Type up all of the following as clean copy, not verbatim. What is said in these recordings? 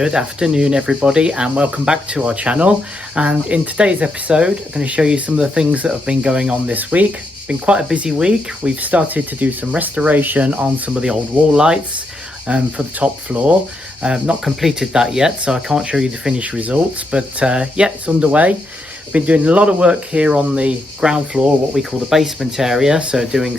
Good afternoon everybody, and welcome back to our channel. And in today's episode I'm going to show you some of the things that have been going on this week. It's been quite a busy week. We've started to do some restoration on some of the old wall lights for the top floor. Not completed that yet, so I can't show you the finished results, but yeah, it's underway. Been doing a lot of work here on the ground floor, what we call the basement area, so doing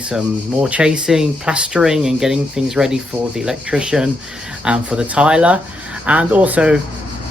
some more chasing, plastering and getting things ready for the electrician and for the tiler. And also,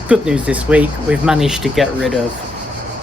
good news this week, we've managed to get rid of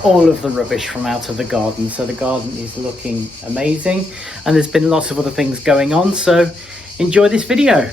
all of the rubbish from out of the garden, so the garden is looking amazing. And there's been lots of other things going on, so enjoy this video.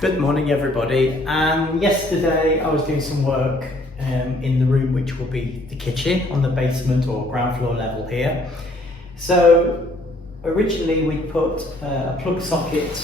Good morning everybody, and yesterday I was doing some work in the room which will be the kitchen on the basement or ground floor level here. So originally we put a plug socket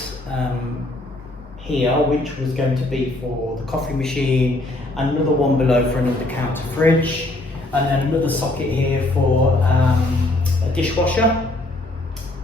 here which was going to be for the coffee machine, and another one below for another counter fridge, and then another socket here for a dishwasher.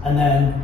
And then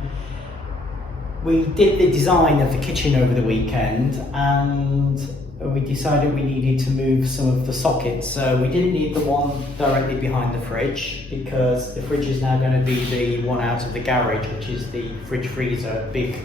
we did the design of the kitchen over the weekend, and we decided we needed to move some of the sockets. So we didn't need the one directly behind the fridge, because the fridge is now going to be the one out of the garage, which is the fridge freezer, big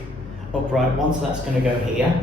upright one, so that's going to go here.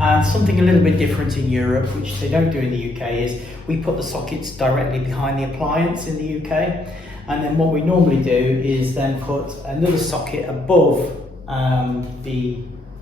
And something a little bit different in Europe, which they don't do in the UK, is we put the sockets directly behind the appliance in the UK. And then what we normally do is then put another socket above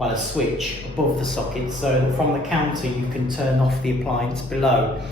a switch above the socket, so that from the counter you can turn off the appliance below.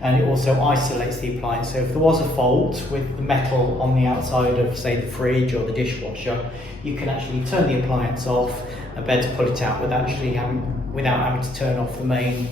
And it also isolates the appliance, so if there was a fault with the metal on the outside of, say, the fridge or the dishwasher, you can actually turn the appliance off and better pull it out without actually having without having to turn off the main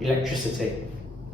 electricity.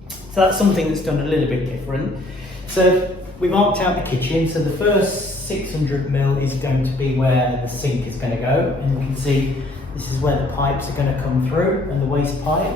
So that's something that's done a little bit different. So we marked out the kitchen. So the first 600 ml is going to be where the sink is going to go, and you can see this is where the pipes are going to come through, and the waste pipe.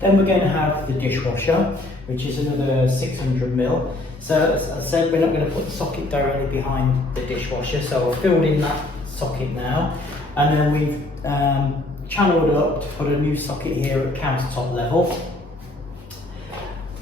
Then we're going to have the dishwasher, which is another 600 ml. So as I said, we're not going to put the socket directly behind the dishwasher, so I've filled in that socket now, and then we've channeled up to put a new socket here at countertop level.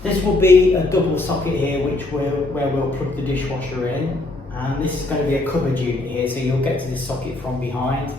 This will be a double socket here, where we'll plug the dishwasher in, and this is going to be a cupboard unit here, so you'll get to this socket from behind,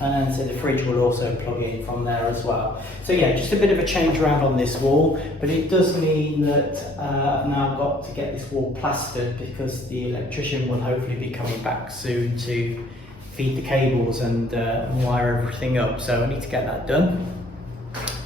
and then so the fridge will also plug in from there as well. So yeah, just a bit of a change around on this wall, but it does mean that I've now got to get this wall plastered, because the electrician will hopefully be coming back soon to feed the cables and wire everything up, so I need to get that done.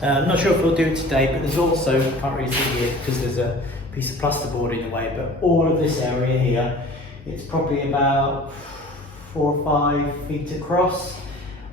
I'm not sure if we'll do it today, but there's also, I can't really see here because there's a piece of plasterboard in the way, but all of this area here, it's probably about 4 or 5 feet across,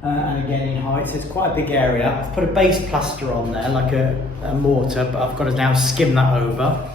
and again in height, so it's quite a big area. I've put a base plaster on there, like a mortar, but I've got to now skim that over.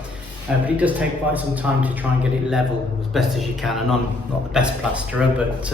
But it does take quite some time to try and get it level as best as you can, and I'm not the best plasterer, but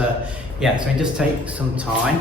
yeah, so it does take some time.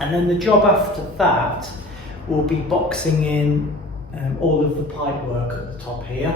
And then the job after that will be boxing in all of the pipe work at the top here.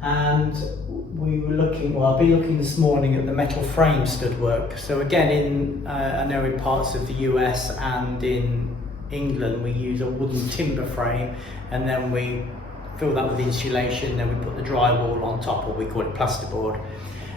And we were looking, well, I'll be looking this morning at the metal frame stud work. So again, I know in parts of the US and in England, we use a wooden timber frame, and then we fill that with insulation, then we put the drywall on top, or we call it plasterboard.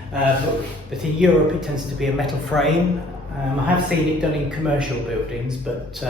But in Europe, it tends to be a metal frame. I have seen it done in commercial buildings, but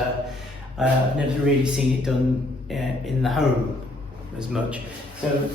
I've never really seen it done in the home as much. So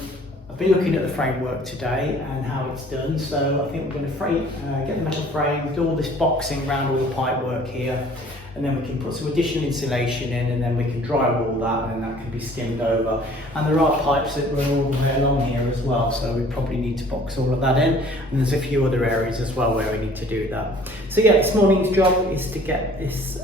I've been looking at the framework today and how it's done. So I think we're going to get the metal frame, do all this boxing around all the pipe work here, and then we can put some additional insulation in, and then we can drywall that, and that can be skimmed over. And there are pipes that run all the way along here as well, so we probably need to box all of that in. And there's a few other areas as well where we need to do that. So yeah, this morning's job is to get this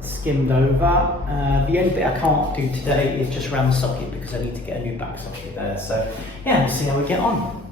skimmed over. The only bit I can't do today is just around the socket, because I need to get a new back socket there. So yeah, we'll see how we get on.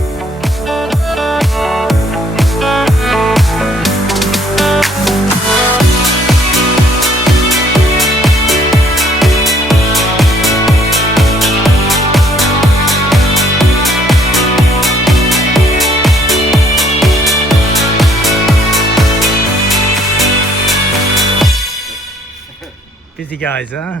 Busy guys, huh?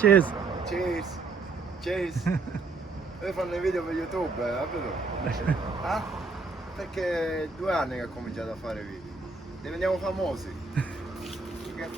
Cheers. Cheers. Cheers. Noi fanno i video per YouTube, capito? Ah? Perché 2 anni che ho cominciato a fare video. Diventiamo famosi. Perché...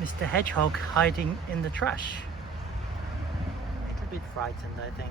Mr. Hedgehog hiding in the trash. A little bit frightened, I think.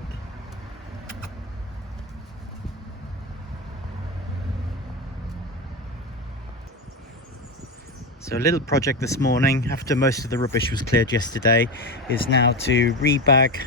So a little project this morning, after most of the rubbish was cleared yesterday, is now to rebag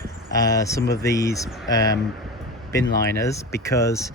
some of these bin liners, because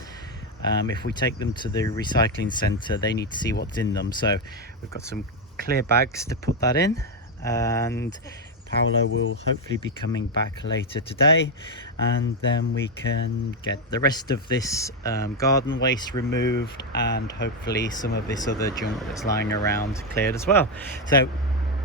if we take them to the recycling centre, they need to see what's in them. So we've got some clear bags to put that in, and Paolo will hopefully be coming back later today, and then we can get the rest of this garden waste removed, and hopefully some of this other junk that's lying around cleared as well. So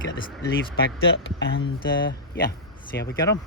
get the leaves bagged up, and yeah, see how we get on.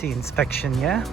Inspection, yeah?